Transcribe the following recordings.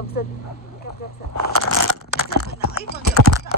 Kapsat. Kapsat. Sabi na, ay, magkapsat.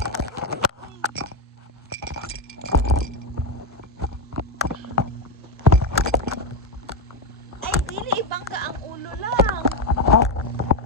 Ay, dili, ibangga ang ulo lang.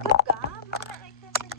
Gaga, manay ka na.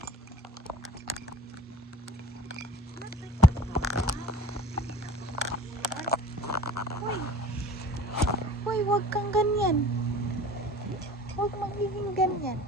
Hoy. Hoy, huwag kang ganyan. Huwag magiging ganyan.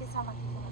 Kisama, kisama.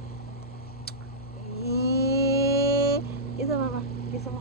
Kisama, kisama.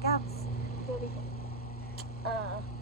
Caps. Sorry.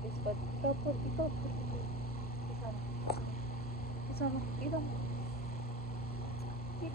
Kispat. Kapot, ikaw. Kisama. Kisama, kisama.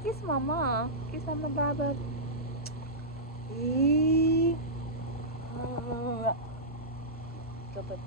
Kiss mama. Kiss mama, baba. Kapot.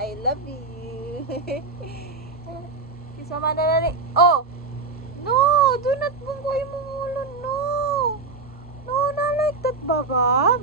I love you. Kiss mama na nani. Oh! No! Do not bunggoy mong ulo. No! No, not like that, baba.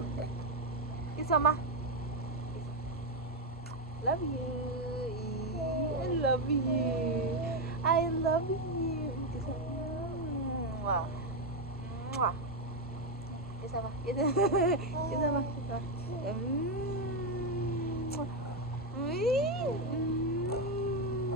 Kiss mama. Love you. I love you. I love you. Kiss mama. Mwah. Kiss mama. Kiss mama. Kiss mama.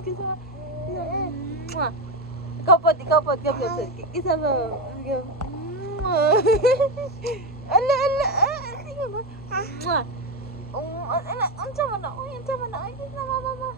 Kiss mama. Kapot. Kiss mama. Ala. Tingnan mo. Unsa man na. Ay, kiss mama, mama.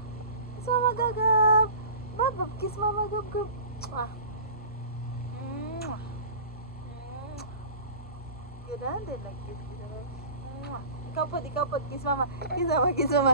Kiss mama, gagab. Baba, kiss mama, gagab. Ganda like kiss mama. Kapot. Kiss mama. Kiss mama.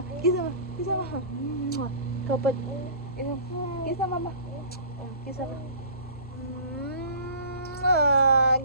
Kapot. Kiss mama. Kiss mama.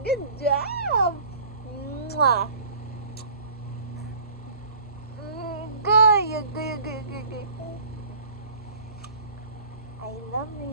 Good job. Good. I love you.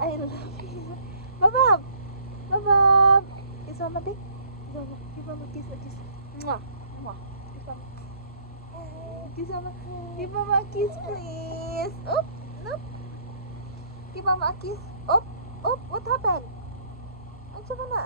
I love you. Babab. Kiss mama, babe. Give mama a kiss. Mwah. Kiss mama. Give mama a kiss, please. Oop. Nope. Give mama a kiss. Oop. What happened? Ang sama na.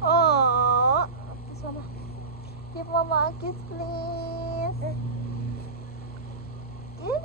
Oh. Kiss mama. Give mama a kiss, please. Kiss.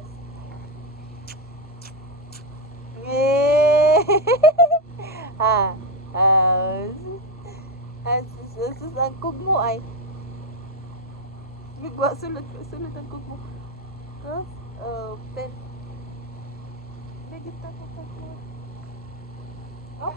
Sus ang kug mo ay. Bigwa sulod ang kug mo. Close open. Bigit ako. Oh.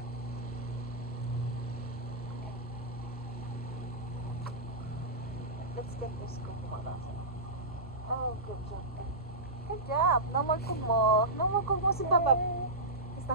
Let's get this kug mo basa. Oh, good job. Good job. Normal kug mo si Babab. Basta.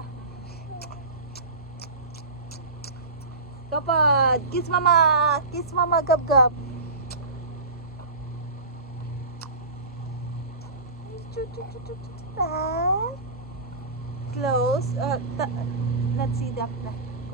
Kapag, kiss mama, gab. Close, let's see that.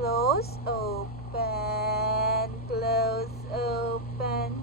Close, open, close, open,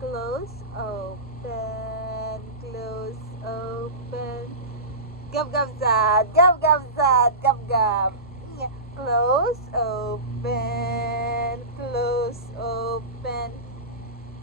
close, open, close, open. Gab, zad. Yeah. Close, open, close, open,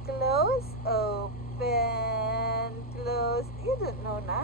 close, open, close. You don't know na?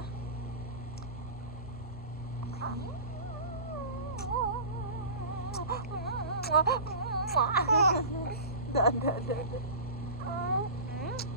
Da.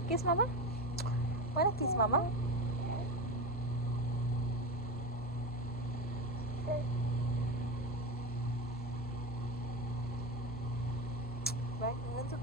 Kiss mama? Wanna kiss mama? Baik, ngantuk.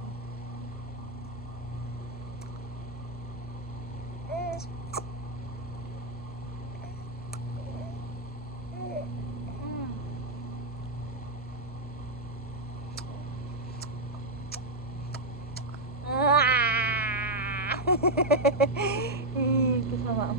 Kiss mama.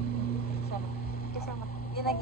Kiss mama. Gonna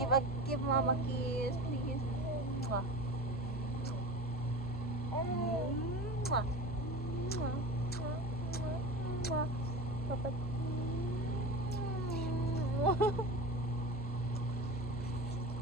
give mama kiss, please. Mwah. Mwah. Mwah. Mwah. Papa.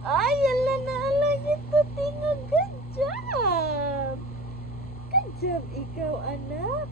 Ay, ala na ala ito, tingog. Good job. Good job, ikaw, anak.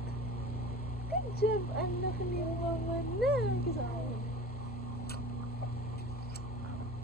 Good job, anak ni mama na.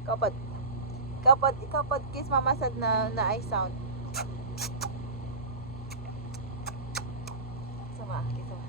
Kapag kiss mama sad na eye sound. Sama, kiss mama.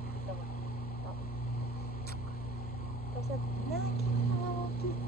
Kapag na, kiss mama, kiss.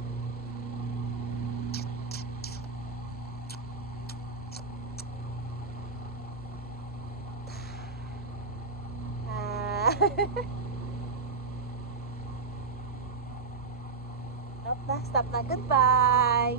Stop na. Goodbye.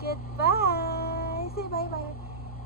Goodbye. Say bye-bye.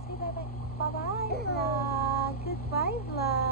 Say bye-bye. Bye-bye, vlog. Goodbye, vlog.